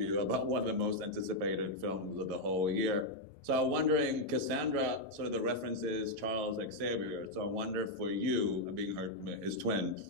to you about one of the most anticipated films of the whole year. So I'm wondering, Cassandra, sort of the reference is Charles Xavier. So I wonder for you, being his twin,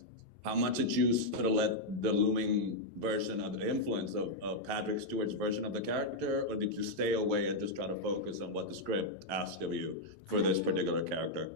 how much did you sort of let the looming version of the influence of Patrick Stewart's version of the character, or did you stay away and just try to focus on what the script asked of you for this particular character?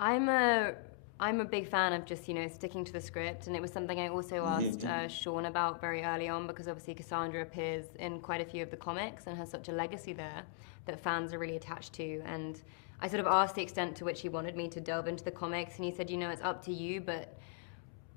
I'm a I'm a big fan of just, sticking to the script, and it was something I also asked Sean about very early on, because obviously Cassandra appears in quite a few of the comics and has such a legacy there that fans are really attached to. And I sort of asked the extent to which he wanted me to delve into the comics, and he said, it's up to you, but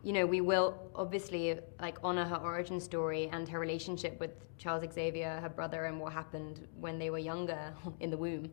we will obviously honor her origin story and her relationship with Charles Xavier, her brother, and what happened when they were younger in the womb.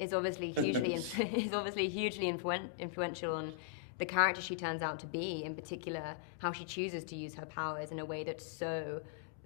Is obviously hugely influential on the character she turns out to be. In particular, how she chooses to use her powers in a way that's so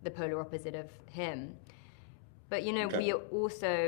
the polar opposite of him. But okay.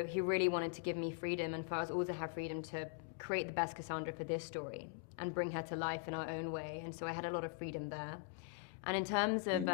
He really wanted to give me freedom, and for us all to have freedom to create the best Cassandra for this story and bring her to life in our own way. And so I had a lot of freedom there. And in terms of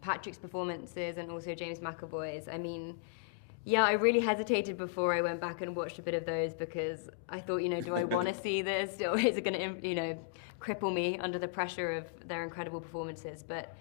Patrick's performances and also James McAvoy's, I really hesitated before I went back and watched a bit of those, because I thought, do I want to see this, or is it going to, cripple me under the pressure of their incredible performances? But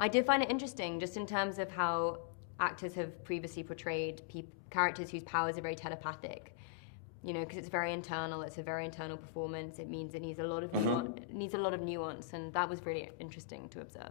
I did find it interesting, just in terms of how actors have previously portrayed characters whose powers are very telepathic. Because it's very internal. It's a very internal performance. It means it needs a lot of nuance, and that was really interesting to observe.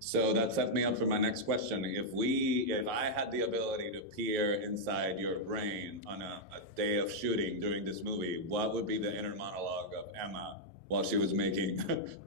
So that sets me up for my next question. If I had the ability to peer inside your brain on a day of shooting during this movie, what would be the inner monologue of Emma while she was making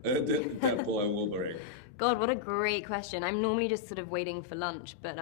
Deadpool and Wolverine? God, what a great question. I'm normally just sort of waiting for lunch, but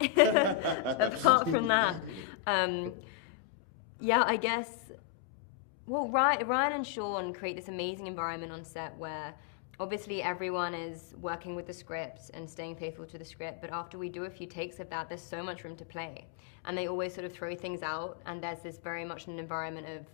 apart from that, I guess, Ryan and Sean create this amazing environment on set where obviously everyone is working with the script and staying faithful to the script, but after we do a few takes of that, there's so much room to play. And they always sort of throw things out, and there's this very much an environment of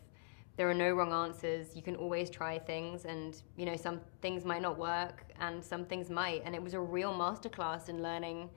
there are no wrong answers. You can always try things, and some things might not work and some things might. And it was a real masterclass in learning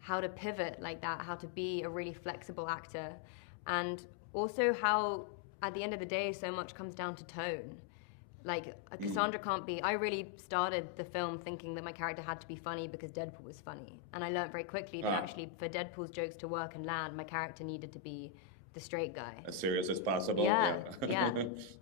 how to pivot like that, how to be a really flexible actor, and also how at the end of the day so much comes down to tone. Cassandra can't be... I really started the film thinking that my character had to be funny because Deadpool was funny. And I learned very quickly that actually for Deadpool's jokes to work and land, my character needed to be the straight guy. As serious as possible. Yeah.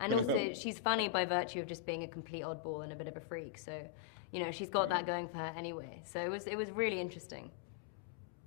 And also, she's funny by virtue of just being a complete oddball and a bit of a freak. So, she's got that going for her anyway. So it was really interesting.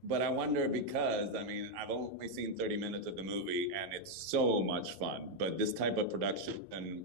But I wonder, because, I've only seen 30 minutes of the movie, and it's so much fun. But this type of production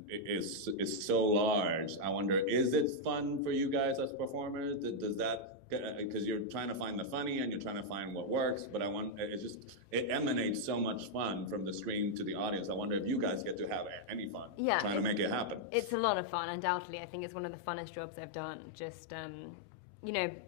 is so large. I wonder, is it fun for you guys as performers? Does that, because you're trying to find the funny and you're trying to find what works, but it emanates so much fun from the screen to the audience. I wonder if you guys get to have any fun trying to make it happen. It's a lot of fun, undoubtedly. I think it's one of the funnest jobs I've done. Just,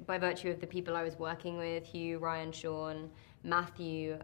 by virtue of the people I was working with, Hugh, Ryan, Sean, Matthew,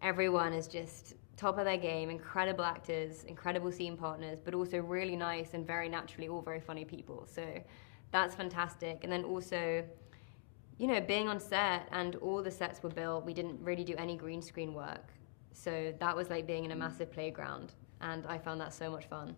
everyone is just top of their game, incredible actors, incredible scene partners, but also really nice and very naturally all very funny people. So that's fantastic. And then also, being on set, and all the sets were built, we didn't really do any green screen work. So that was like being in a massive playground, and I found that so much fun.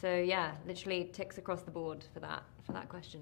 So yeah, literally ticks across the board for that question.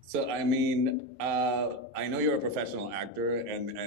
So, I know you're a professional actor, and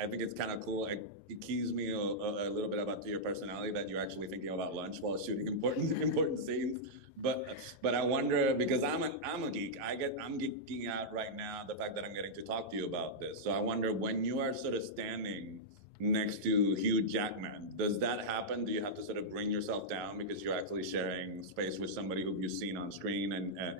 I think it's kind of cool. It keys me a little bit about your personality, that you're actually thinking about lunch while shooting important scenes. But I wonder, because I'm a geek, I'm geeking out right now, the fact that I'm getting to talk to you about this. So I wonder, when you are sort of standing next to Hugh Jackman, does that happen? Do you have to sort of bring yourself down because you're actually sharing space with somebody who you've seen on screen and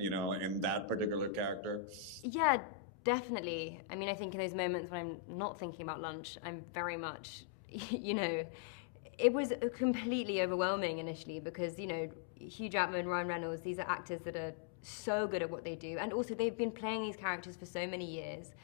in that particular character? Yeah, definitely. I think in those moments when I'm not thinking about lunch, I'm very much, it was completely overwhelming initially, because, Hugh Jackman, Ryan Reynolds, these are actors that are so good at what they do. And also they've been playing these characters for so many years,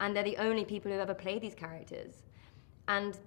and they're the only people who've ever played these characters. And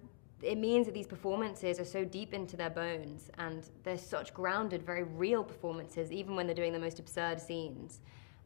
it means that these performances are so deep into their bones, and they're such grounded, very real performances, even when they're doing the most absurd scenes.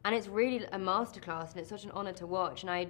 And it's really a masterclass, and it's such an honor to watch. And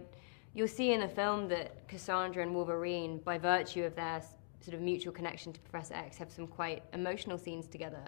you'll see in the film that Cassandra and Wolverine, by virtue of their sort of mutual connection to Professor X, have some quite emotional scenes together.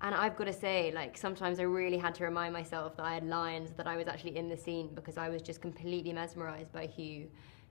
And I've got to say, like, sometimes I really had to remind myself that I had lines that I was actually in the scene, because I was just completely mesmerized by Hugh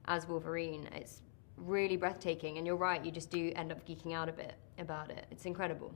as Wolverine. It's really breathtaking, and you're right, you just do end up geeking out a bit about it. It's incredible.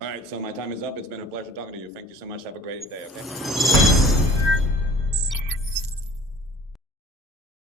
All right, so my time is up. It's been a pleasure talking to you. Thank you so much. Have a great day, okay?